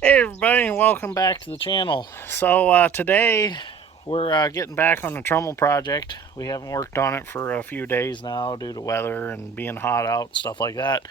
Hey everybody, and welcome back to the channel. So today we're getting back on the Trommel project. We haven't worked on it for a few days now due to weather and being hot out and stuff like that,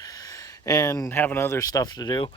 and having other stuff to do.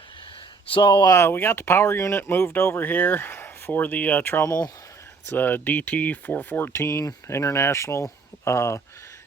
So we got the power unit moved over here for the Trommel. It's a DT 414 International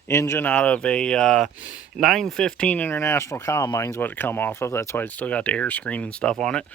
engine out of a 915 International combine is what it come off of. That's why it's still got the air screen and stuff on it.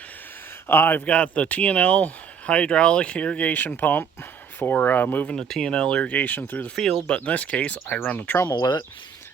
I've got the T&L hydraulic irrigation pump for moving the T&L irrigation through the field, but in this case I run the Trommel with it.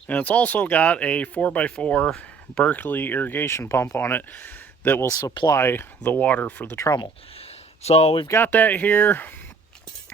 And it's also got a 4x4 Berkeley irrigation pump on it that will supply the water for the Trommel. So we've got that here.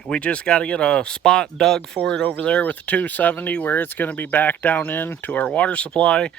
We just got to get a spot dug for it over there with the 270 where it's going to be back down into our water supply.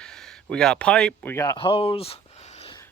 We got pipe, we got hose,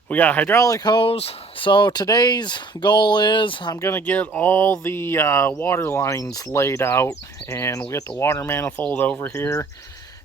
we got hydraulic hose. So today's goal is I'm going to get all the water lines laid out, and we'll get the water manifold over here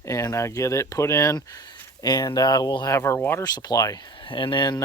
and get it put in, and we'll have our water supply. And then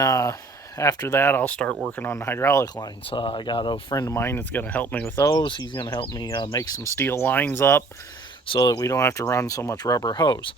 after that I'll start working on the hydraulic lines. I got a friend of mine that's going to help me with those. He's going to help me make some steel lines up so that we don't have to run so much rubber hose.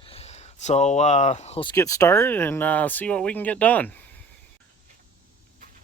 So let's get started and see what we can get done.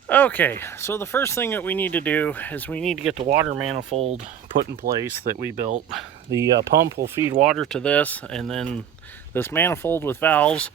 Okay, so the first thing that we need to do is we need to get the water manifold put in place that we built. The pump will feed water to this, and then this manifold with valves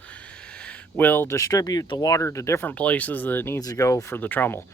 will distribute the water to different places that it needs to go for the Trommel.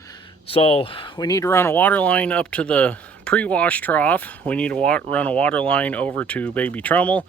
So we need to run a water line up to the pre-wash trough. We need to run a water line over to baby Trommel.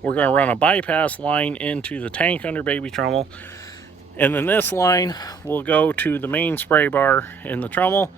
We're going to run a bypass line into the tank under baby Trommel. And then this line will go to the main spray bar in the Trommel.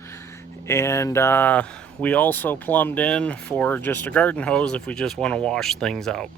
And we also plumbed in for just a garden hose if we just want to wash things out.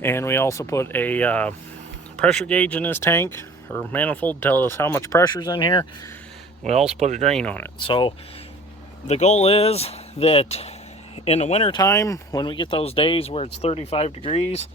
And we also put a pressure gauge in this tank or manifold to tell us how much pressure's in here. We also put a drain on it. So the goal is that in the winter time, when we get those days where it's 35 degrees,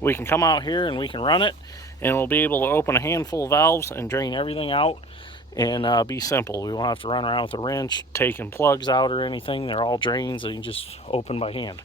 we can come out here and we can run it, and we'll be able to open a handful of valves and drain everything out and be simple. We won't have to run around with a wrench taking plugs out or anything. They're all drains that you can just open by hand.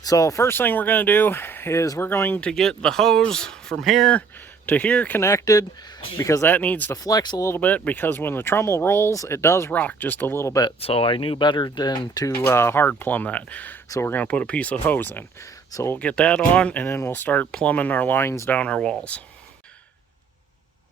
So first thing we're going to do is we're going to get the hose from here to here connected, because that needs to flex a little bit, because when the Trommel rolls it does rock just a little bit. So I knew better than to hard plumb that. So we're going to put a piece of hose in. So we'll get that on, and then we'll start plumbing our lines down our walls.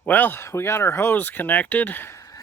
Well, we got our hose connected,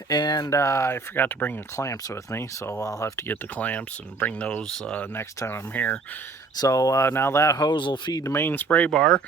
and I forgot to bring the clamps with me, so I'll have to get the clamps and bring those next time I'm here. So now that hose will feed the main spray bar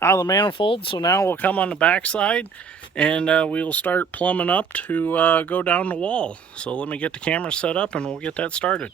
out of the manifold. So now we'll come on the back side, and we'll start plumbing up to go down the wall. So let me get the camera set up and we'll get that started.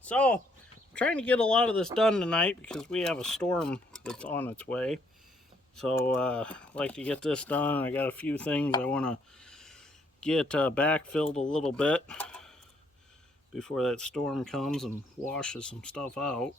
So I'm trying to get a lot of this done tonight because we have a storm that's on its way. So I'd like to get this done. I got a few things I want to get backfilled a little bit before that storm comes and washes some stuff out.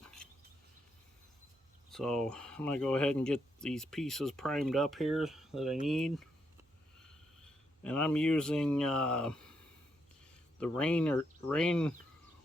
So I'm going to go ahead and get these pieces primed up here that I need. And I'm using the rain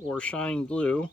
or shine glue,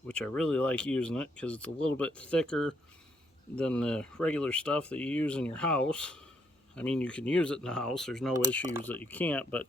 which I really like using it because it's a little bit thicker than the regular stuff that you use in your house. I mean, you can use it in the house, there's no issues that you can't, but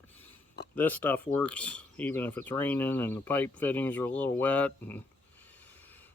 this stuff works even if it's raining and the pipe fittings are a little wet. And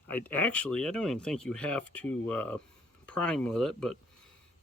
I don't even think you have to prime with it, but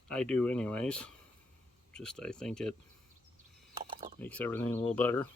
I do anyways. I think it makes everything a little better.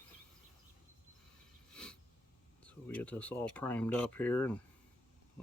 So we get this all primed up here, and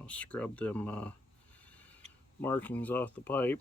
I'll scrub them markings off the pipe.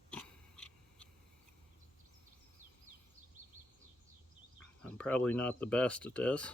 I'm probably not the best at this.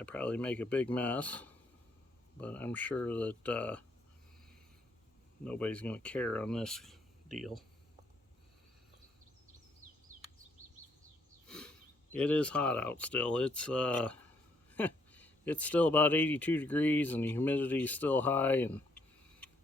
I probably make a big mess, but I'm sure that nobody's going to care on this deal. It is hot out still. It's it's still about 82 degrees and the humidity is still high, and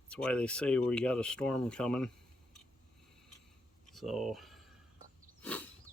that's why they say we got a storm coming. So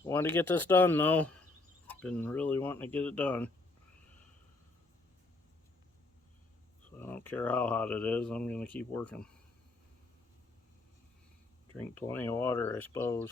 Wanted to get this done though. Been really wanting to get it done. So I don't care how hot it is, I'm going to keep working. Drink plenty of water, I suppose.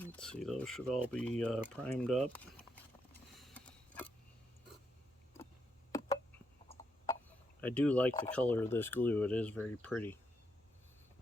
Let's see, those should all be primed up. I do like the color of this glue. It is very pretty.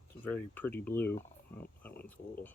It's a very pretty blue. Oh, that one's a little...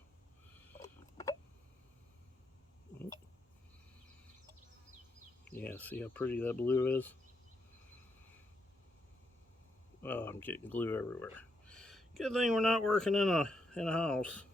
Oh. Yeah, see how pretty that blue is? Oh, I'm getting glue everywhere. Good thing we're not working in a house.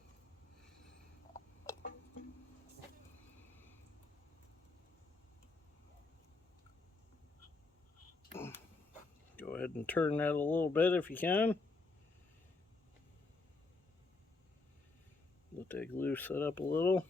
Go ahead and turn that a little bit if you can. Let that glue set up a little.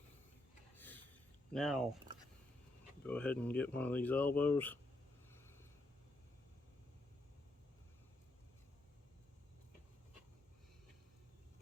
Now, go ahead and get one of these elbows.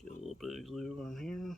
Get a little bit of glue on here.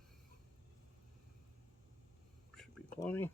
Should be plenty.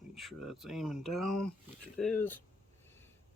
Make sure that's aiming down, which it is.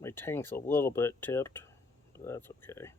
My tank's a little bit tipped, but that's okay.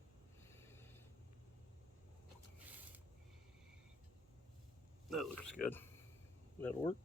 That looks good. That'll work.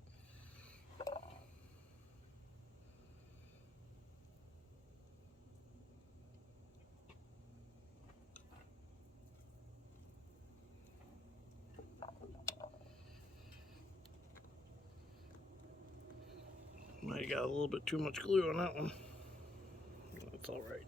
I got a little bit too much glue on that one. That's all right.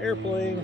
Airplane.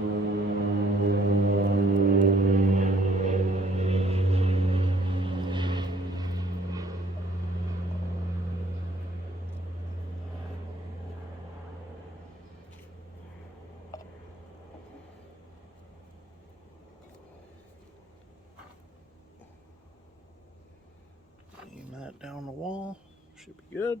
Aim that down the wall. Should be good.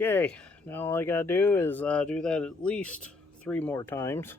Okay, now all I gotta do is do that at least 3 more times.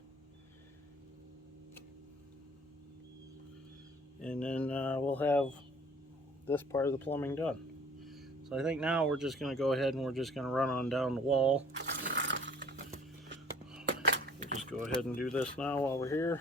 And then we'll have this part of the plumbing done. So I think now we're just gonna go ahead and we're just gonna run on down the wall. We'll just go ahead and do this now while we're here.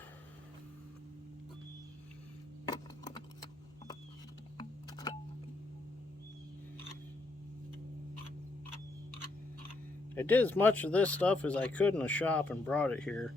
I did as much of this stuff as I could in the shop and brought it here.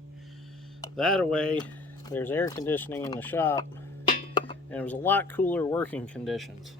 That way, there's air conditioning in the shop, and it was a lot cooler working conditions.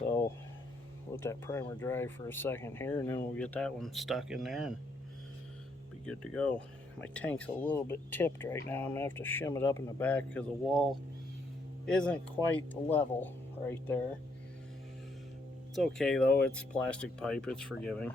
So, let that primer dry for a second here, and then we'll get that one stuck in there and be good to go. My tank's a little bit tipped right now. I'm gonna have to shim it up in the back because the wall isn't quite level right there. It's okay though, it's plastic pipe, it's forgiving.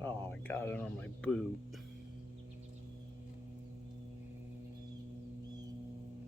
Oh, I got it on my boot.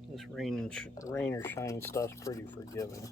This rain or shine stuff's pretty forgiving.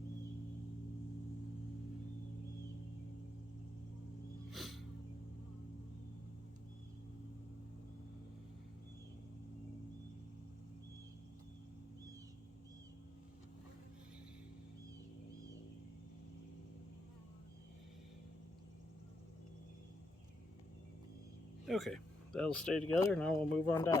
Okay, that'll stay together. Now we'll move on down.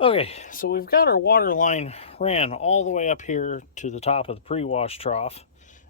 Okay, so we've got our water line ran all the way up here to the top of the pre-wash trough,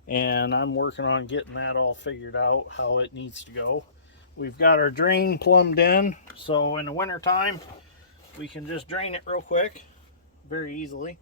and I'm working on getting that all figured out how it needs to go. We've got our drain plumbed in, so in the winter time we can just drain it real quick, very easily.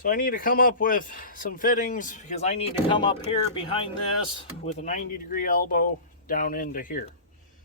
So I need to come up with some fittings because I need to come up here behind this with a 90-degree elbow down into here.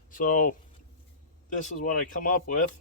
So this is what I come up with.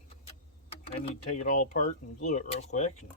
I need to take it all apart and glue it real quick and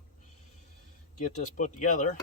get this put together.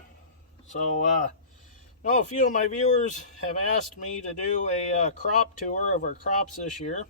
So a few of my viewers have asked me to do a crop tour of our crops this year,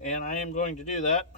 and I am going to do that.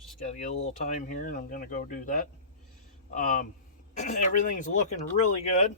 Just got to get a little time here, and I'm going to go do that. Everything's looking really good.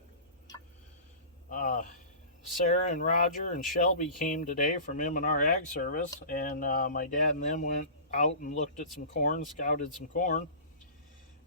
Sarah and Roger and Shelby came today from M&R Ag Service, and my dad and them went out and looked at some corn, scouted some corn.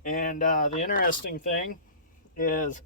And the interesting thing is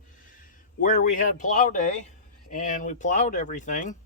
where we had plow day and we plowed everything,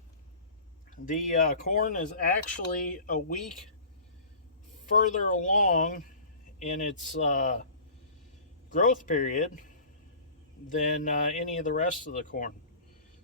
the corn is actually a week further along in its growth period than any of the rest of the corn.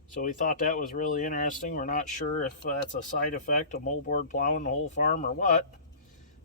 So we thought that was really interesting. We're not sure if that's a side effect of moldboard plowing the whole farm or what,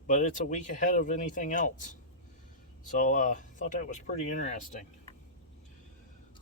but it's a week ahead of anything else. So I thought that was pretty interesting.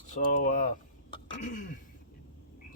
So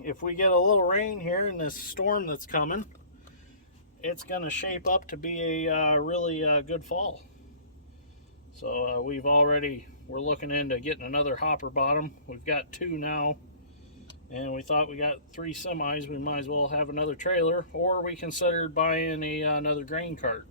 if we get a little rain here in this storm that's coming, it's going to shape up to be a really good fall. So we're looking into getting another hopper bottom. We've got 2 now, and we thought we got 3 semis. We might as well have another trailer, or we considered buying another grain cart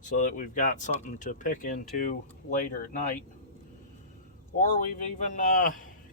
so that we've got something to pick into later at night. Or we've even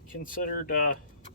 considered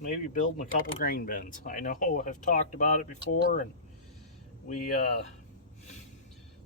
maybe building a couple grain bins. I know I've talked about it before, and we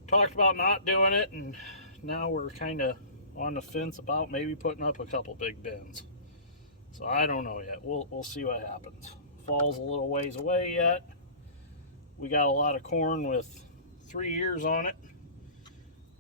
talked about not doing it, and now we're kind of on the fence about maybe putting up a couple big bins. So I don't know yet. We'll see what happens. Fall's a little ways away yet. We got a lot of corn with 3 years on it.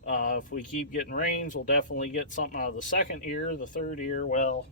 If we keep getting rains, we'll definitely get something out of the second ear. The third ear, well,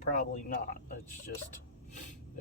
probably not. It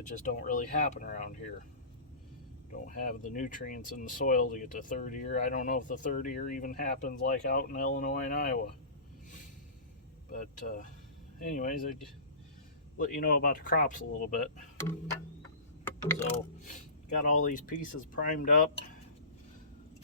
just don't really happen around here. Don't have the nutrients in the soil to get the third ear. I don't know if the third ear even happens like out in Illinois and Iowa. But anyways, I'd let you know about the crops a little bit. So got all these pieces primed up.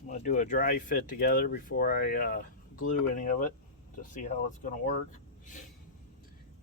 I'm going to do a dry fit together before I glue any of it to see how it's going to work.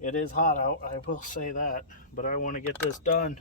It is hot out, I will say that, but I want to get this done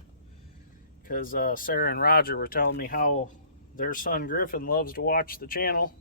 because Sarah and Roger were telling me how their son Griffin loves to watch the channel,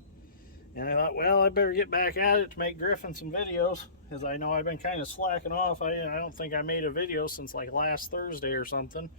and I thought, well, I better get back at it to make Griffin some videos, because I know I've been kind of slacking off. I don't think I made a video since like last Thursday or something,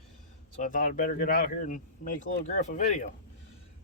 so I thought I'd better get out here and make little Griff a video.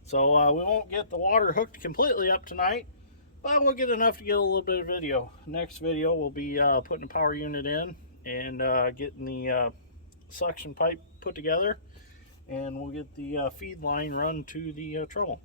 So we won't get the water hooked completely up tonight, but we'll get enough to get a little bit of video. Next video we'll be putting a power unit in and getting the suction pipe put together, and we'll get the feed line run to the Trommel.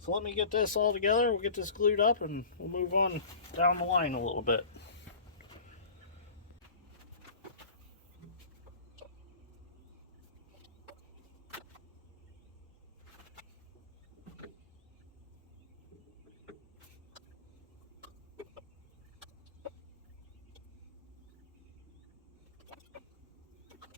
So let me get this all together, we'll get this glued up, and we'll move on down the line a little bit.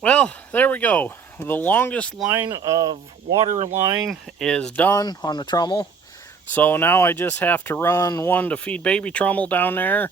Well, there we go. The longest line of water line is done on the Trommel. So now I just have to run one to feed baby Trommel down there,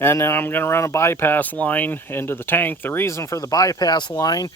and then I'm going to run a bypass line into the tank. The reason for the bypass line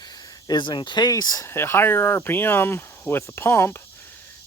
is in case at higher RPM with the pump,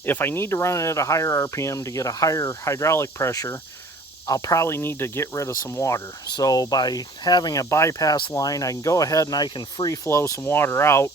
if I need to run it at a higher RPM to get a higher hydraulic pressure, I'll probably need to get rid of some water. So by having a bypass line, I can go ahead and I can free flow some water out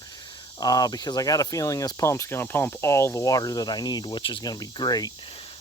because I got a feeling this pump's going to pump all the water that I need, which is going to be great.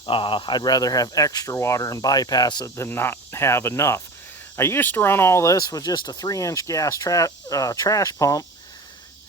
I'd rather have extra water and bypass it than not have enough. I used to run all this with just a 3-inch gas trash pump,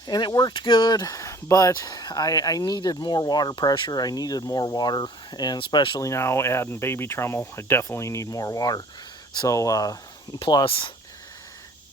and it worked good, but I needed more water pressure. I needed more water, and especially now adding baby Trommel, I definitely need more water. So plus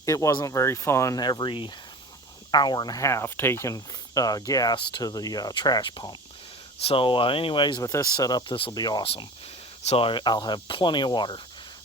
it wasn't very fun every hour and a half taking gas to the trash pump. So anyways, with this setup, this will be awesome. So I'll have plenty of water.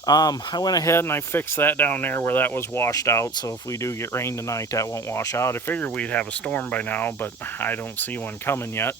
I went ahead and I fixed that down there where that was washed out, so if we do get rain tonight, that won't wash out. I figured we'd have a storm by now, but I don't see one coming yet.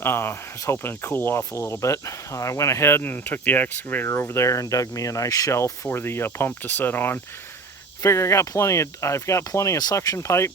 I was hoping it'd cool off a little bit. I went ahead and took the excavator over there and dug me a nice shelf for the pump to sit on. Figure I've got plenty of suction pipe,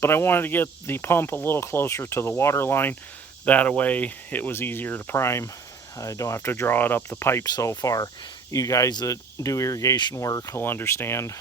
but I wanted to get the pump a little closer to the water line. That way it was easier to prime. I don't have to draw it up the pipe so far. You guys that do irrigation work will understand.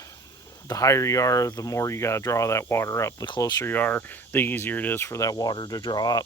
The higher you are, the more you got to draw that water up. The closer you are, the easier it is for that water to draw up.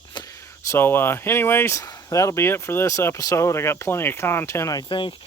So anyways, that'll be it for this episode. I got plenty of content, I think.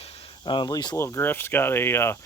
At least little Griff's got a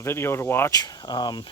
video to watch.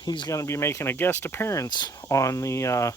He's going to be making a guest appearance on the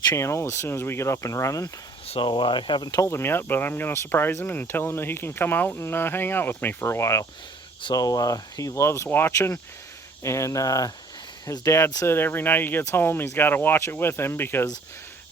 channel as soon as we get up and running. So I haven't told him yet, but I'm going to surprise him and tell him that he can come out and hang out with me for a while. So he loves watching, and his dad said every night he gets home he's got to watch it with him because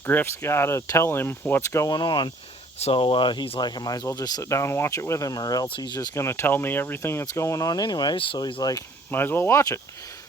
Griff's got to tell him what's going on. So he's like, I might as well just sit down and watch it with him, or else he's just going to tell me everything that's going on anyways. So he's like, might as well watch it.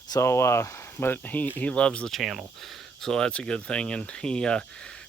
So, but he loves the channel. So that's a good thing. And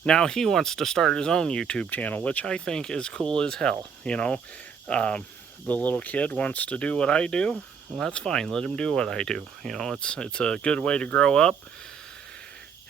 now he wants to start his own YouTube channel, which I think is cool as hell. You know, the little kid wants to do what I do. Well, that's fine. Let him do what I do. You know, it's a good way to grow up.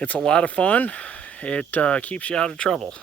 It's a lot of fun. It keeps you out of trouble.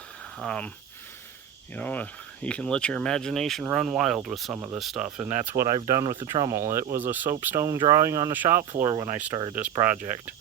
You know, you can let your imagination run wild with some of this stuff, and that's what I've done with the Trommel. It was a soapstone drawing on the shop floor when I started this project.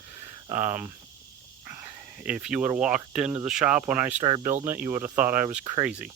If you would have walked into the shop when I started building it, you would have thought I was crazy.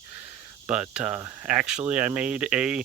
But actually, I made a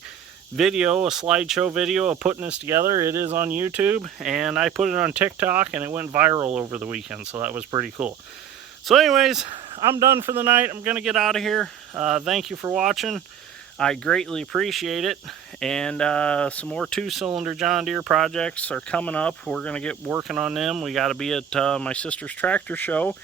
slideshow video of putting this together. It is on YouTube, and I put it on TikTok, and it went viral over the weekend, so that was pretty cool. So anyways, I'm done for the night. I'm going to get out of here. Thank you for watching. I greatly appreciate it. And some more 2-cylinder John Deere projects are coming up. We're going to get working on them. We got to be at my sister's tractor show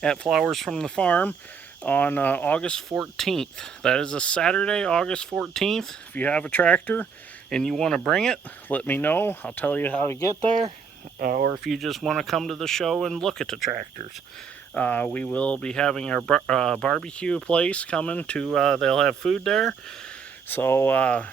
at Flowers from the Farm on August 14th. That is a Saturday, August 14th. If you have a tractor and you want to bring it, let me know. I'll tell you how to get there. Or if you just want to come to the show and look at the tractors. We will be having our barbecue place coming to, they'll have food there. So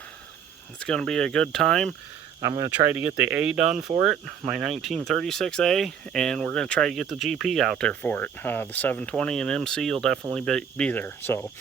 it's going to be a good time. I'm going to try to get the A done for it, my 1936A, and we're going to try to get the GP out there for it. The 720 and MC will definitely be there. So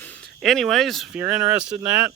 anyways, if you're interested in that,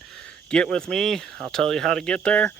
get with me. I'll tell you how to get there,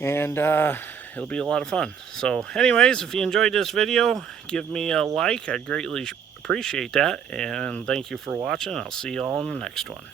and it'll be a lot of fun. So anyways, if you enjoyed this video, give me a like. I'd greatly appreciate that, and thank you for watching. I'll see you all in the next one.